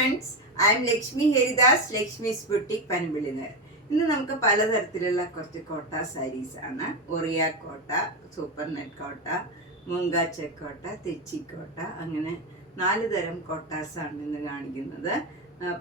Friends, I am Lakshmi Haridas, Lakshmi's boutique പനമ്പിളിനർ. ഇന്ന് നമുക്ക് പലതരത്തിലുള്ള കുറച്ച് കോട്ട സാരീസ് ആണ്. ഒറിയ കോട്ട, സൂപ്പർ നെറ്റ് കോട്ട, മൂങ്ക ചെക്കോട്ട, തെച്ചിക്കോട്ട, അങ്ങനെ 4 തരം കോട്ടാസാണ് ഇന്ന് കാണിക്കുന്നത്.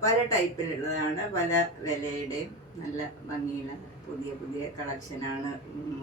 പല ടൈപ്പിലുള്ളതാണ്, പല വിലയുടെയും നല്ല ഭംഗിയുള്ള പുതിയ പുതിയ കളക്ഷനാണ്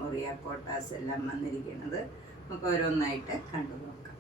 ഒറിയ കോട്ടാസ് എല്ലാം വന്നിരിക്കുന്നത്. നമുക്ക് ഓരോന്നായിട്ട് കണ്ടു നോക്കാം.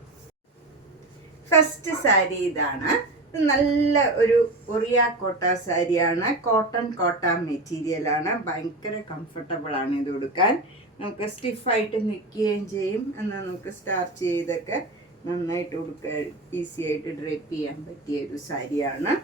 ഫസ്റ്റ് സാരി ഇതാണ്. ഇത് നല്ല ഒരു ഒറിയ കോട്ട സാരിയാണ്. കോട്ടൺ കോട്ട മെറ്റീരിയലാണ്. ഭയങ്കര കംഫർട്ടബിൾ ആണ് ഇത് ഉടുക്കാൻ. നമുക്ക് സ്റ്റിഫായിട്ട് നിൽക്കുകയും ചെയ്യും. എന്നാൽ നമുക്ക് സ്റ്റാർച്ച് ചെയ്തൊക്കെ നന്നായിട്ട് ഉടുക്കാൻ ഈസി ആയിട്ട് ഡ്രേപ്പ് ചെയ്യാൻ പറ്റിയ ഒരു സാരിയാണ്.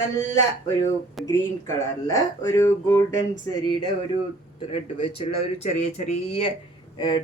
നല്ല ഒരു ഗ്രീൻ കളറിൽ ഒരു ഗോൾഡൻ സാരിയുടെ ഒരു ത്രെഡ് വെച്ചുള്ള ഒരു ചെറിയ ചെറിയ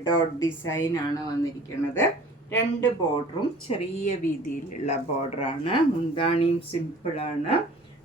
ഡോട്ട് ഡിസൈൻ ആണ് വന്നിരിക്കുന്നത്. 2 ബോർഡറും ചെറിയ വീതിയിലുള്ള ബോർഡറാണ്. മുന്താണിയും സിമ്പിളാണ്.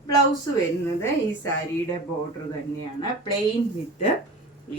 ബ്ലൗസ് വരുന്നത് ഈ സാരിയുടെ ബോർഡർ തന്നെയാണ്. പ്ലെയിൻ വിത്ത്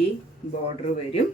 ഈ ബോർഡർ വരും.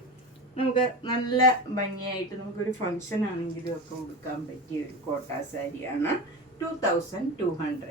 നമുക്ക് നല്ല ഭംഗിയായിട്ട് നമുക്കൊരു ഫങ്ഷൻ ആണെങ്കിലും ഒക്കെ ഉടുക്കാൻ പറ്റിയ ഒരു കോട്ട സാരിയാണ്. 2200.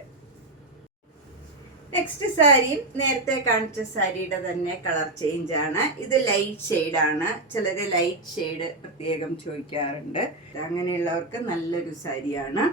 നെക്സ്റ്റ് സാരിയും നേരത്തെ കാണിച്ച സാരിയുടെ തന്നെ കളർ ചേഞ്ച് ആണ്. ഇത് ലൈറ്റ് ഷെയ്ഡാണ്. ചിലർ ലൈറ്റ് ഷെയ്ഡ് പ്രത്യേകം ചോദിക്കാറുണ്ട്. അങ്ങനെയുള്ളവർക്ക് നല്ലൊരു സാരിയാണ്.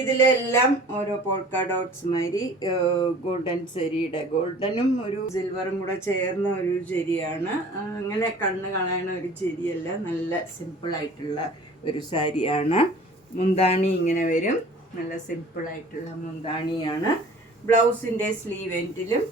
ഇതിലെല്ലാം ഓരോ പോൾക്ക ഡോട്ട്സ് മാതിരി ഗോൾഡൻ സാരിയുടെ ഗോൾഡനും ഒരു സിൽവറും കൂടെ ചേർന്ന ഒരു ചെരിയാണ്. അങ്ങനെ കണ്ണ് കാണാന ഒരു ചെരിയല്ല, നല്ല സിമ്പിളായിട്ടുള്ള ഒരു സാരിയാണ്. മുന്താണി ഇങ്ങനെ വരും. നല്ല സിമ്പിളായിട്ടുള്ള മുന്താണിയാണ്. ബ്ലൗസിൻ്റെ സ്ലീവ് എൻഡിലും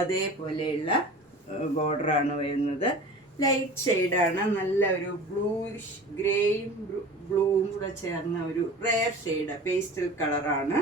അതേപോലെയുള്ള ബോർഡറാണ് വരുന്നത്. ലൈറ്റ് ഷെയ്ഡാണ്. നല്ല ഒരു ബ്ലൂയിഷ് ഗ്രേയും ബ്ലൂവും കൂടെ ചേർന്ന ഒരു റെയർ ഷെയ്ഡ് പേസ്റ്റൽ കളറാണ്.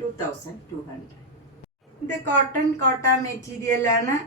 2200. ഇത് കോട്ടൺ കോട്ട മെറ്റീരിയലാണ്.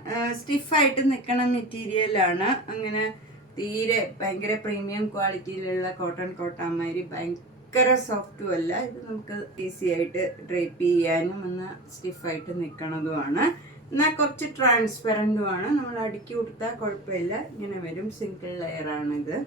സ്റ്റിഫായിട്ട് നിൽക്കണ മെറ്റീരിയലാണ്. അങ്ങനെ തീരെ ഭയങ്കര പ്രീമിയം ക്വാളിറ്റിയിലുള്ള കോട്ടൺ കോട്ടാമാതിരി ഭയങ്കര സോഫ്റ്റും അല്ല. ഇത് നമുക്ക് ഈസി ആയിട്ട് ഡ്രേപ്പ് ചെയ്യാനും ഒന്ന് സ്റ്റിഫായിട്ട് നിൽക്കണതുമാണ്. എന്നാൽ കുറച്ച് ട്രാൻസ്പെറൻറ്റുമാണ്. നമ്മൾ അടുക്കി കൊടുത്താൽ കുഴപ്പമില്ല. ഇങ്ങനെ വരും. സിംഗിൾ ലെയറാണിത്.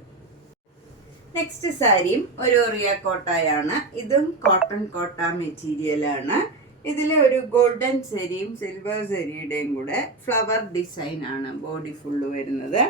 നെക്സ്റ്റ് സാരിയും ഒരു ഒറിയ കോട്ടയാണ്. ഇതും കോട്ടൺ കോട്ട മെറ്റീരിയലാണ്. ഇതിൽ ഒരു ഗോൾഡൻ സാരിയും സിൽവർ സാരിയുടെയും കൂടെ ഫ്ലവർ ഡിസൈനാണ് ബോഡി ഫുള്ള് വരുന്നത്.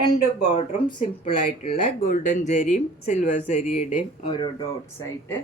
2 ബോർഡറും സിമ്പിളായിട്ടുള്ള ഗോൾഡൻ സാരിയും സിൽവർ സാരിയുടെയും ഓരോ ഡോട്ട്സ് ആയിട്ട്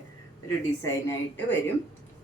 ഒരു ഡിസൈനായിട്ട് വരും.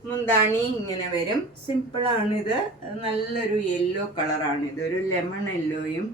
മുന്താണി ഇങ്ങനെ വരും. സിമ്പിളാണിത്. നല്ലൊരു യെല്ലോ കളറാണിത്. ഒരു ലെമൺ യെല്ലോയും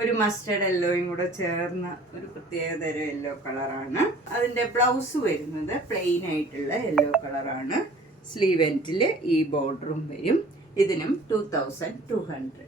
ഒരു മസ്റ്റർഡ് യെല്ലോയും കൂടെ ചേർന്ന ഒരു പ്രത്യേകതരം യെല്ലോ കളറാണ്. അതിൻ്റെ ബ്ലൗസ് വരുന്നത് പ്ലെയിൻ ആയിട്ടുള്ള യെല്ലോ കളറാണ്. സ്ലീവ് എൻഡിൽ ഈ ബോർഡറും വരും. ഇതിനും 2200.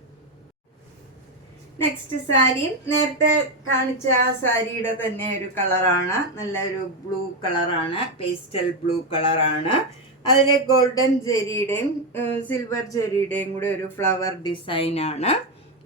നെക്സ്റ്റ് സാരിയും നേരത്തെ കാണിച്ച ആ സാരിയുടെ തന്നെ ഒരു കളറാണ്. നല്ലൊരു ബ്ലൂ കളറാണ്. പേസ്റ്റൽ ബ്ലൂ കളറാണ്. അതിൽ ഗോൾഡൻ ജെറിയുടെയും സിൽവർ ജെറിയുടെയും കൂടെ ഒരു ഫ്ലവർ ഡിസൈനാണ്.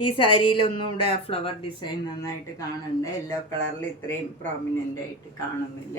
ഈ സാരിയിലൊന്നുകൂടെ ആ ഫ്ലവർ ഡിസൈൻ നന്നായിട്ട് കാണുന്നുണ്ട്. യെല്ലോ കളറിൽ ഇത്രയും പ്രോമിനൻ്റ് ആയിട്ട് കാണുന്നില്ല.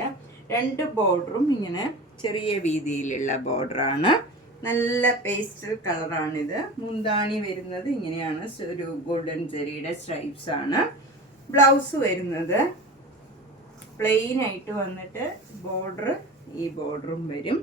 2 ബോർഡറും ഇങ്ങനെ ചെറിയ വീതിയിലുള്ള ബോർഡറാണ്. നല്ല പേസ്റ്റൽ കളറാണിത്. മുന്താണി വരുന്നത് ഇങ്ങനെയാണ്. ഒരു ഗോൾഡൻ ജെറിയുടെ സ്ട്രൈപ്സ് ആണ്. ബ്ലൗസ് വരുന്നത് പ്ലെയിൻ ആയിട്ട് വന്നിട്ട് ബോർഡർ ഈ ബോർഡറും വരും.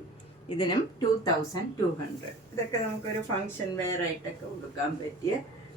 ഇതിനും 2200. ഇതൊക്കെ നമുക്കൊരു ഫങ്ഷൻ വെയർ ആയിട്ടൊക്കെ കൊടുക്കാൻ പറ്റിയ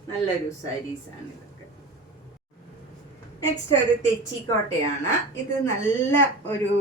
നല്ലൊരു സാരീസാണ് ഇതൊക്കെ. നെക്സ്റ്റ് ഒരു തെച്ചിക്കോട്ടയാണ്. ഇത് നല്ല ഒരു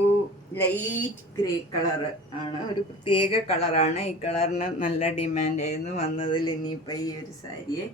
ലൈറ്റ് ഗ്രേ കളർ ആണ്. ഒരു പ്രത്യേക കളറാണ്. ഈ കളറിന് നല്ല ഡിമാൻഡ് ആയിരുന്നു. വന്നതിൽ ഇനിയിപ്പോൾ ഈ ഒരു സാരിയെ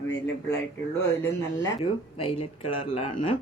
അവൈലബിൾ ആയിട്ടുള്ളൂ. അതിൽ നല്ല ഒരു വയലറ്റ് കളറിലാണ്.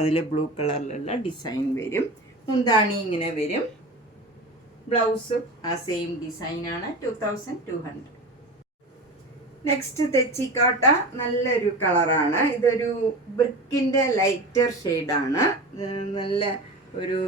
അതിൽ ബ്ലൂ കളറിലുള്ള ഡിസൈൻ വരും. മുന്താണി ഇങ്ങനെ വരും. ബ്ലൗസും ആ സെയിം ഡിസൈനാണ്. 2200. നെക്സ്റ്റ് തെച്ചിക്കോട്ട നല്ലൊരു കളറാണ്. ഇതൊരു ബ്രിക്കിൻ്റെ ലൈറ്റർ ഷെയ്ഡാണ്. നല്ല ഒരു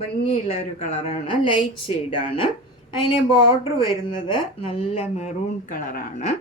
ഭംഗിയുള്ള ഒരു കളറാണ്. ലൈറ്റ് ഷെയ്ഡാണ്. അതിന് ബോർഡർ വരുന്നത് നല്ല മെറൂൺ കളറാണ്.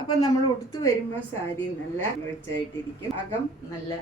അപ്പം നമ്മൾ ഉടുത്ത് വരുമ്പോൾ സാരി നല്ല റിച്ച് ആയിട്ടിരിക്കും. അകം നല്ല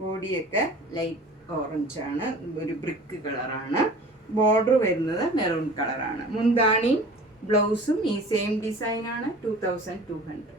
ബോഡിയൊക്കെ ലൈറ്റ് ഓറഞ്ചാണ്. ഒരു ബ്രിക്ക് കളറാണ്. ബോർഡർ വരുന്നത് മെറൂൺ കളറാണ്. മുന്താണി ബ്ലൗസും ഈ സെയിം ഡിസൈനാണ്. 2200.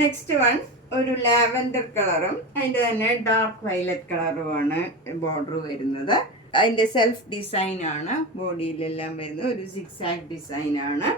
നെക്സ്റ്റ് വൺ ഒരു ലാവൻഡർ കളറും അതിൻ്റെ തന്നെ ഡാർക്ക് വയലറ്റ് കളറുമാണ് ബോർഡർ വരുന്നത്. അതിൻ്റെ സെൽഫ് ഡിസൈനാണ് ബോഡിയിലെല്ലാം വരുന്നത്. ഒരു സിക്സാക് ഡിസൈനാണ്.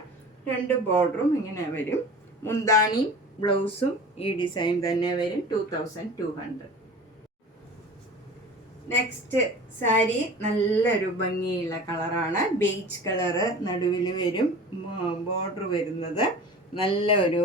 2 ബോർഡറും ഇങ്ങനെ വരും. മുന്താണിയും ബ്ലൗസും ഈ ഡിസൈൻ തന്നെ വരും. 2200. നെക്സ്റ്റ് സാരി നല്ലൊരു ഭംഗിയുള്ള കളറാണ്. ബേജ് കളറ് നടുവിൽ വരും. ബോർഡർ വരുന്നത് നല്ല ഒരു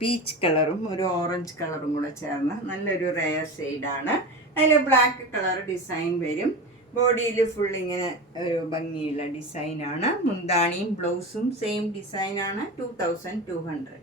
പീച്ച് കളറും ഒരു ഓറഞ്ച് കളറും കൂടെ ചേർന്ന് നല്ലൊരു റെയർ ഷെയ്ഡാണ്. അതിൽ ബ്ലാക്ക് കളർ ഡിസൈൻ വരും. ബോഡിയിൽ ഫുൾ ഇങ്ങനെ ഒരു ഭംഗിയുള്ള ഡിസൈനാണ്. മുന്താണിയും ബ്ലൗസും സെയിം ഡിസൈനാണ്. 2200.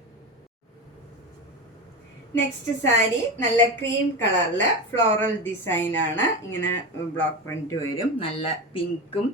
നെക്സ്റ്റ് സാരി നല്ല ക്രീം കളറിൽ ഫ്ലോറൽ ഡിസൈനാണ്. ഇങ്ങനെ ബ്ലോക്ക് പ്രിന്റ് വരും. നല്ല പിങ്കും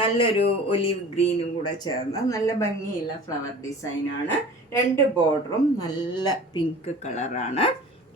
നല്ലൊരു ഒലിവ് ഗ്രീനും കൂടെ ചേർന്ന് നല്ല ഭംഗിയുള്ള ഫ്ലവർ ഡിസൈനാണ്. 2 ബോർഡറും നല്ല പിങ്ക് കളറാണ്.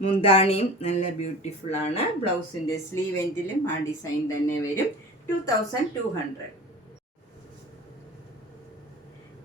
മുന്താണിയും നല്ല ബ്യൂട്ടിഫുൾ ആണ്. ബ്ലൗസിൻ്റെ സ്ലീവ് എൻഡിലും ആ ഡിസൈൻ തന്നെ വരും. 2200.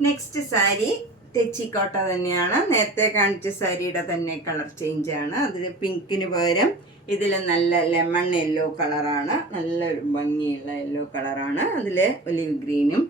നെക്സ്റ്റ് സാരി തെച്ചിക്കോട്ട തന്നെയാണ്. നേരത്തെ കാണിച്ച സാരിയുടെ തന്നെ കളർ ചേഞ്ച് ആണ്. അതിൽ പിങ്കിന് പകരം ഇതിൽ നല്ല ലെമൺ യെല്ലോ കളറാണ്. നല്ലൊരു ഭംഗിയുള്ള യെല്ലോ കളറാണ്. അതിൽ ഒലിവ് ഗ്രീനും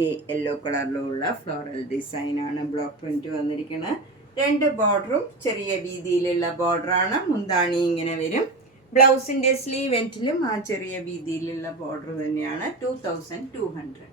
ഈ യെല്ലോ കളറിലുള്ള ഫ്ലോറൽ ഡിസൈനാണ് ബ്ലോക്ക് പ്രിന്റ് വന്നിരിക്കുന്നത്. 2 ബോർഡറും ചെറിയ വീതിയിലുള്ള ബോർഡറാണ്. മുന്താണി ഇങ്ങനെ വരും. ബ്ലൗസിൻ്റെ സ്ലീവ് എൻഡിലും ആ ചെറിയ വീതിയിലുള്ള ബോർഡർ തന്നെയാണ്. 2200.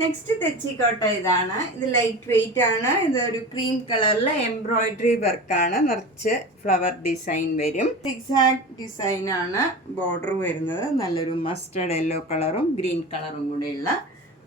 നെക്സ്റ്റ് തെച്ചിക്കോട്ട ഇതാണ്. ഇത് ലൈറ്റ് വെയിറ്റ് ആണ്. ഇതൊരു ക്രീം കളറിൽ എംബ്രോയിഡറി വർക്കാണ്. നിറച്ച് ഫ്ലവർ ഡിസൈൻ വരും. സിക്സാക് ഡിസൈനാണ് ബോർഡർ വരുന്നത്. നല്ലൊരു മസ്റ്റർഡ് യെല്ലോ കളറും ഗ്രീൻ കളറും കൂടെയുള്ള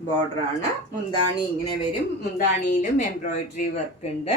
ബോർഡറാണ്. മുന്താണി ഇങ്ങനെ വരും. മുന്താണിയിലും എംബ്രോയിഡറി വർക്ക് ഉണ്ട്.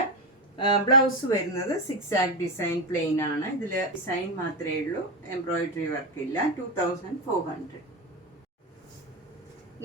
ബ്ലൗസ് വരുന്നത് സിക്സാക് ഡിസൈൻ പ്ലെയിൻ ആണ്. ഇതിൽ ഡിസൈൻ മാത്രമേ ഉള്ളൂ, എംബ്രോയിഡറി വർക്ക് ഇല്ല. 2400.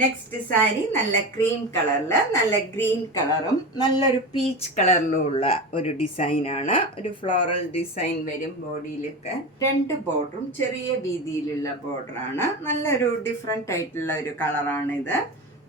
നെക്സ്റ്റ് സാരി നല്ല ക്രീം കളറിൽ നല്ല ഗ്രീൻ കളറും നല്ലൊരു പീച്ച് കളറിലുള്ള ഒരു ഡിസൈനാണ്. ഒരു ഫ്ലോറൽ ഡിസൈൻ വരും ബോഡിയിലൊക്കെ. 2 ബോർഡറും ചെറിയ വീതിയിലുള്ള ബോർഡറാണ്. നല്ലൊരു ഡിഫറെൻ്റ് ആയിട്ടുള്ള ഒരു കളറാണിത്.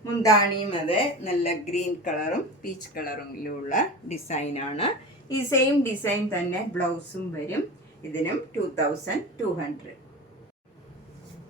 മുന്താണിയും അതെ നല്ല ഗ്രീൻ കളറും പീച്ച് കളറിലുള്ള ഡിസൈനാണ്. ഈ സെയിം ഡിസൈൻ തന്നെ ബ്ലൗസും വരും. ഇതിനും 2200.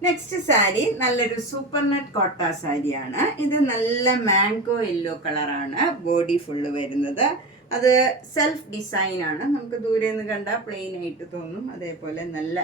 നെക്സ്റ്റ് സാരി നല്ലൊരു സൂപ്പർ നെറ്റ് കോട്ട സാരിയാണ്. ഇത് നല്ല മാംഗോ യെല്ലോ കളറാണ് ബോഡി ഫുള്ള് വരുന്നത്. അത് സെൽഫ് ഡിസൈനാണ്. നമുക്ക് ദൂരെ നിന്ന് കണ്ടാൽ പ്ലെയിൻ ആയിട്ട് തോന്നും. അതേപോലെ നല്ല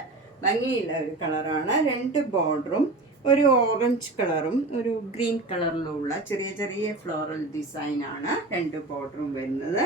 ഭംഗിയുള്ള ഒരു കളറാണ്. 2 ബോർഡറും ഒരു ഓറഞ്ച് കളറും ഒരു ഗ്രീൻ കളറിലുള്ള ചെറിയ ചെറിയ ഫ്ലോറൽ ഡിസൈനാണ് 2 ബോർഡറും വരുന്നത്.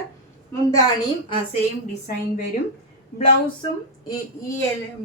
മുന്താണിയും ആ സെയിം ഡിസൈൻ വരും. ബ്ലൗസും ഈ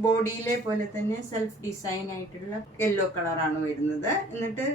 ബോഡിയിലെ പോലെ തന്നെ സെൽഫ് ഡിസൈൻ ആയിട്ടുള്ള യെല്ലോ കളറാണ് വരുന്നത്. എന്നിട്ട്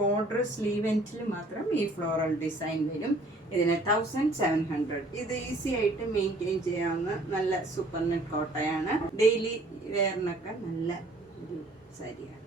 ബോർഡർ സ്ലീവ് എൻഡിൽ മാത്രം ഈ ഫ്ലോറൽ ഡിസൈൻ വരും. ഇതിന് 1700. ഇത് ഈസി ആയിട്ട് മെയിൻറ്റെയിൻ ചെയ്യാവുന്ന നല്ല സൂപ്പർ നെറ്റ് കോട്ടയാണ്. ഡെയിലി വെയറിനൊക്കെ നല്ല ഒരു സാരിയാണ്.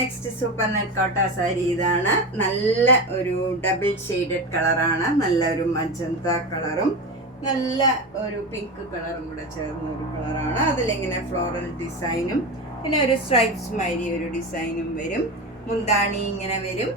നെക്സ്റ്റ് സൂപ്പർ നെറ്റ് കോട്ട സാരി ഇതാണ്. നല്ല ഒരു ഡബിൾ ഷെയ്ഡഡ് കളറാണ്. നല്ല ഒരു മജന്ത കളറും നല്ല ഒരു പിങ്ക് കളറും കൂടെ ചേർന്ന ഒരു കളറാണ്. അതിലിങ്ങനെ ഫ്ലോറൽ ഡിസൈനും പിന്നെ ഒരു സ്ട്രൈപ്സ് മാതിരി ഒരു ഡിസൈനും വരും. മുന്താണി ഇങ്ങനെ വരും.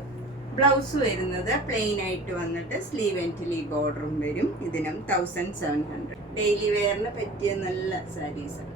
ബ്ലൗസ് വരുന്നത് പ്ലെയിൻ ആയിട്ട് വന്നിട്ട് സ്ലീവ് എൻഡിൽ ഈ ബോർഡറും വരും. ഇതിനും 1700. ഡെയിലി വെയറിന് പറ്റിയ നല്ല സാരീസാണ്.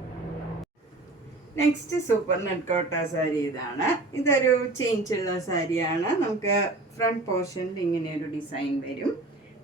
നെക്സ്റ്റ് സൂപ്പർ നെറ്റ് കോട്ട സാരി ഇതാണ്. ഇതൊരു ചേഞ്ച് ഉള്ള സാരിയാണ്. നമുക്ക് ഫ്രണ്ട് പോർഷനിൽ ഇങ്ങനെ ഒരു ഡിസൈൻ വരും.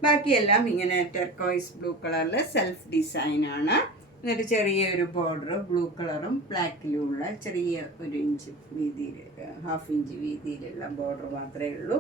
ബാക്കിയെല്ലാം ഇങ്ങനെ ടെർക്കോയിസ് ബ്ലൂ കളറിൽ സെൽഫ് ഡിസൈനാണ്. എന്നിട്ട് ചെറിയൊരു ബോർഡർ ബ്ലൂ കളറും ബ്ലാക്കിലുമുള്ള ചെറിയ 1 ഇഞ്ച് വീതിയിൽ 1/2 ഇഞ്ച് വീതിയിലുള്ള ബോർഡർ മാത്രമേ ഉള്ളൂ.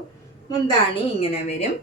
മുന്താണി ഇങ്ങനെ വരും.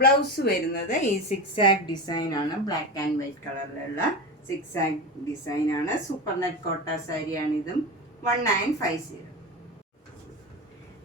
ബ്ലൗസ് വരുന്നത് ഈ സിക്സാക് ഡിസൈനാണ്. ബ്ലാക്ക് ആൻഡ് വൈറ്റ് കളറിലുള്ള സിക്സാക് ഡിസൈനാണ്. സൂപ്പർ നെറ്റ് കോട്ട സാരിയാണിതും. 1950.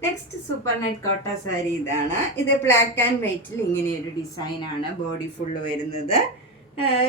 നെക്സ്റ്റ് സൂപ്പർ നെറ്റ് കോട്ട സാരി ഇതാണ്. ഇത് ബ്ലാക്ക് ആൻഡ് വൈറ്റിൽ ഇങ്ങനെ ഒരു ഡിസൈനാണ് ബോഡി ഫുള്ള് വരുന്നത്.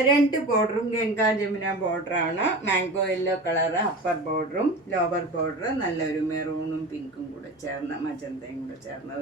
2 ബോർഡറും ഗംഗാ ജമുന ബോർഡറാണ്. മാംഗോ യെല്ലോ കളറ് അപ്പർ ബോർഡറും ലോവർ ബോർഡർ നല്ലൊരു മെറൂണും പിങ്കും കൂടെ ചേർന്ന മജന്തയും കൂടെ ചേർന്ന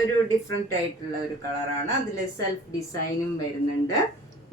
ഒരു ഡിഫറെൻ്റ് ആയിട്ടുള്ള ഒരു കളറാണ്. അതിൽ സെൽഫ് ഡിസൈനും വരുന്നുണ്ട്.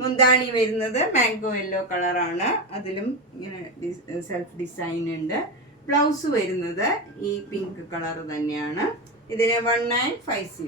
മുന്താണി വരുന്നത് മാംഗോ യെല്ലോ കളറാണ്. അതിലും ഇങ്ങനെ സെൽഫ് ഡിസൈൻ ഉണ്ട്. ബ്ലൗസ് വരുന്നത് ഈ പിങ്ക് കളർ തന്നെയാണ്. ഇതിന് 1950.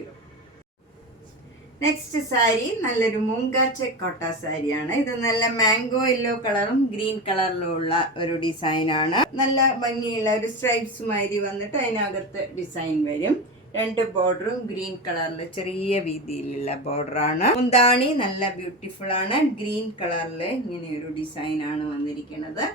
നെക്സ്റ്റ് സാരി നല്ലൊരു മൂങ്ക ചെക്കോട്ട സാരിയാണ്. ഇത് നല്ല മാംഗോ യെല്ലോ കളറും ഗ്രീൻ കളറിലും ഉള്ള ഒരു ഡിസൈനാണ്. നല്ല ഭംഗിയുള്ള ഒരു സ്ട്രൈപ്സ് മാതിരി വന്നിട്ട് അതിനകത്ത് ഡിസൈൻ വരും. 2 ബോർഡറും ഗ്രീൻ കളറിൽ ചെറിയ വീതിയിലുള്ള ബോർഡറാണ്. മുന്താണി നല്ല ബ്യൂട്ടിഫുൾ ആണ്. ഗ്രീൻ കളറിൽ ഇങ്ങനെ ഒരു ഡിസൈനാണ് വന്നിരിക്കുന്നത്.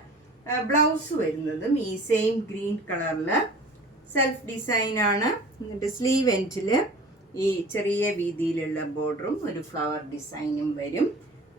ബ്ലൗസ് വരുന്നതും ഈ സെയിം ഗ്രീൻ കളറിൽ സെൽഫ് ഡിസൈനാണ്. എന്നിട്ട് സ്ലീവ് എൻഡിൽ ഈ ചെറിയ വീതിയിലുള്ള ബോർഡറും ഒരു ഫ്ലവർ ഡിസൈനും വരും.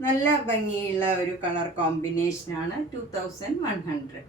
നല്ല ഭംഗിയുള്ള ഒരു കളർ കോമ്പിനേഷനാണ്. 2100.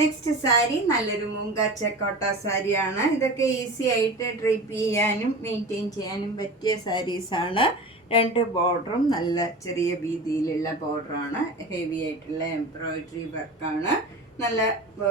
നെക്സ്റ്റ് സാരി നല്ലൊരു മൂങ്ക ചെക്കോട്ട സാരിയാണ്. ഇതൊക്കെ ഈസി ആയിട്ട് ഡ്രൈപ്പ് ചെയ്യാനും മെയിൻറ്റെയിൻ ചെയ്യാനും പറ്റിയ സാരീസാണ്. 2 ബോർഡറും നല്ല ചെറിയ വീതിയിലുള്ള ബോർഡറാണ്. ഹെവി ആയിട്ടുള്ള എംബ്രോയിഡറി വർക്കാണ്. നല്ല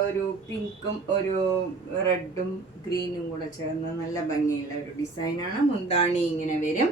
ഒരു പിങ്കും ഒരു റെഡും ഗ്രീനും കൂടെ ചേർന്ന് നല്ല ഭംഗിയുള്ള ഒരു ഡിസൈനാണ്. മുന്താണി ഇങ്ങനെ വരും.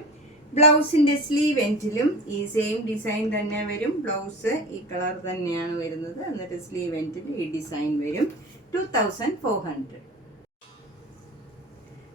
ബ്ലൗസിൻ്റെ സ്ലീവ് എൻഡിലും ഈ സെയിം ഡിസൈൻ തന്നെ വരും. ബ്ലൗസ് ഈ കളർ തന്നെയാണ് വരുന്നത്. എന്നിട്ട് സ്ലീവ് എൻഡിൽ ഈ ഡിസൈൻ വരും. 2400.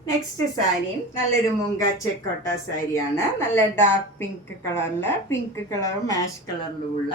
നെക്സ്റ്റ് സാരിയും നല്ലൊരു മൂങ്ക ചെക്കോട്ട സാരിയാണ്. നല്ല ഡാർക്ക് പിങ്ക് കളറും ആഷ് കളറിലുമുള്ള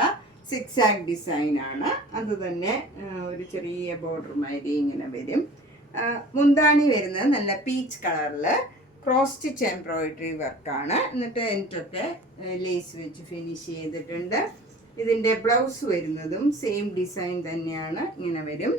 സിക്സാഗ് ഡിസൈനാണ്. അത് തന്നെ ഒരു ചെറിയ ബോർഡർ മാതിരി ഇങ്ങനെ വരും. മുന്താണി വരുന്നത് നല്ല പീച്ച് കളറിൽ ക്രോസ് സ്റ്റിച്ച് എംബ്രോയിഡറി വർക്കാണ്. എന്നിട്ട് എനിക്കൊക്കെ ലേസ് വെച്ച് ഫിനിഷ് ചെയ്തിട്ടുണ്ട്. ഇതിൻ്റെ ബ്ലൗസ് വരുന്നതും സെയിം ഡിസൈൻ തന്നെയാണ്. ഇങ്ങനെ വരും.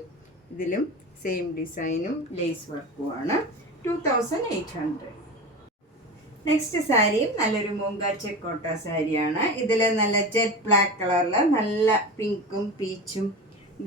ഇതിലും സെയിം ഡിസൈനും ലേസ് വർക്കുമാണ്. 2800. നെക്സ്റ്റ് സാരിയും നല്ലൊരു മൂങ്ക ചെക്കോട്ട സാരിയാണ്. ഇതിൽ നല്ല ജെറ്റ് ബ്ലാക്ക് കളറിൽ നല്ല പിങ്കും പീച്ചും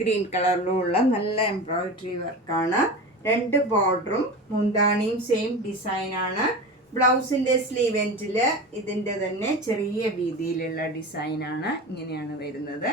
ഗ്രീൻ കളറിലും ഉള്ള നല്ല എംബ്രോയിഡറി വർക്കാണ്. 2 ബോർഡറും മുന്താണിയും സെയിം ഡിസൈനാണ്. ബ്ലൗസിൻ്റെ സ്ലീവ് എൻഡിൽ ഇതിൻ്റെ തന്നെ ചെറിയ വീതിയിലുള്ള ഡിസൈനാണ്. ഇങ്ങനെയാണ് വരുന്നത്.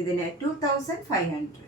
ഇതിന് 2500.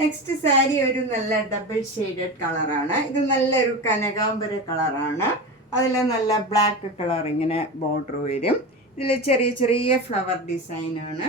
നെക്സ്റ്റ് സാരി ഒരു നല്ല ഡബിൾ ഷെയ്ഡഡ് കളറാണ്. ഇത് നല്ലൊരു കനകാംബര കളറാണ്. അതിൽ നല്ല ബ്ലാക്ക് കളർ ഇങ്ങനെ ബോർഡർ വരും. ഇതിൽ ചെറിയ ചെറിയ ഫ്ലവർ ഡിസൈനാണ്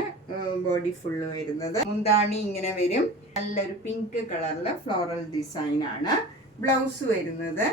ബോഡി ഫുള്ള് വരുന്നത്. മുന്താണി ഇങ്ങനെ വരും. നല്ലൊരു പിങ്ക് കളറിൽ ഫ്ലോറൽ ഡിസൈനാണ്. ബ്ലൗസ് വരുന്നത്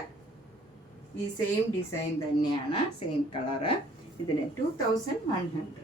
ഈ സെയിം ഡിസൈൻ തന്നെയാണ്, സെയിം കളറ്. ഇതിന് 2100.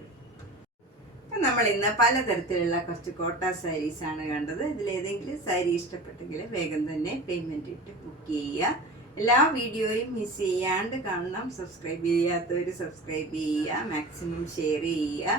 അപ്പം നമ്മൾ ഇന്ന് പലതരത്തിലുള്ള കുറച്ച് കോട്ട സാരീസാണ് കണ്ടത്. ഇതിലേതെങ്കിലും സാരി ഇഷ്ടപ്പെട്ടെങ്കിൽ വേഗം തന്നെ പേയ്മെൻറ്റ് ഇട്ട് ബുക്ക് ചെയ്യുക. എല്ലാ വീഡിയോയും മിസ് ചെയ്യാണ്ട് കാണണം. സബ്സ്ക്രൈബ് ചെയ്യാത്തവർ സബ്സ്ക്രൈബ് ചെയ്യുക, മാക്സിമം ഷെയർ ചെയ്യുക.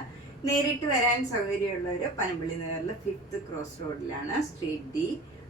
നേരിട്ട് വരാൻ സൗകര്യമുള്ളവർ പനമ്പള്ളി നഗറിൽ 5th ക്രോസ് റോഡിലാണ്, സ്ട്രീറ്റ് D.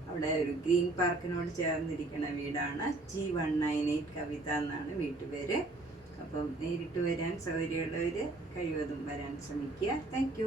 അവിടെ ഒരു ഗ്രീൻ പാർക്കിനോട് ചേർന്നിരിക്കുന്ന വീടാണ്. G198 കവിത എന്നാണ് വീട്ടുപേര്. അപ്പം നേരിട്ട് വരാൻ സൗകര്യമുള്ളവർ കഴിവതും വരാൻ ശ്രമിക്കുക. താങ്ക്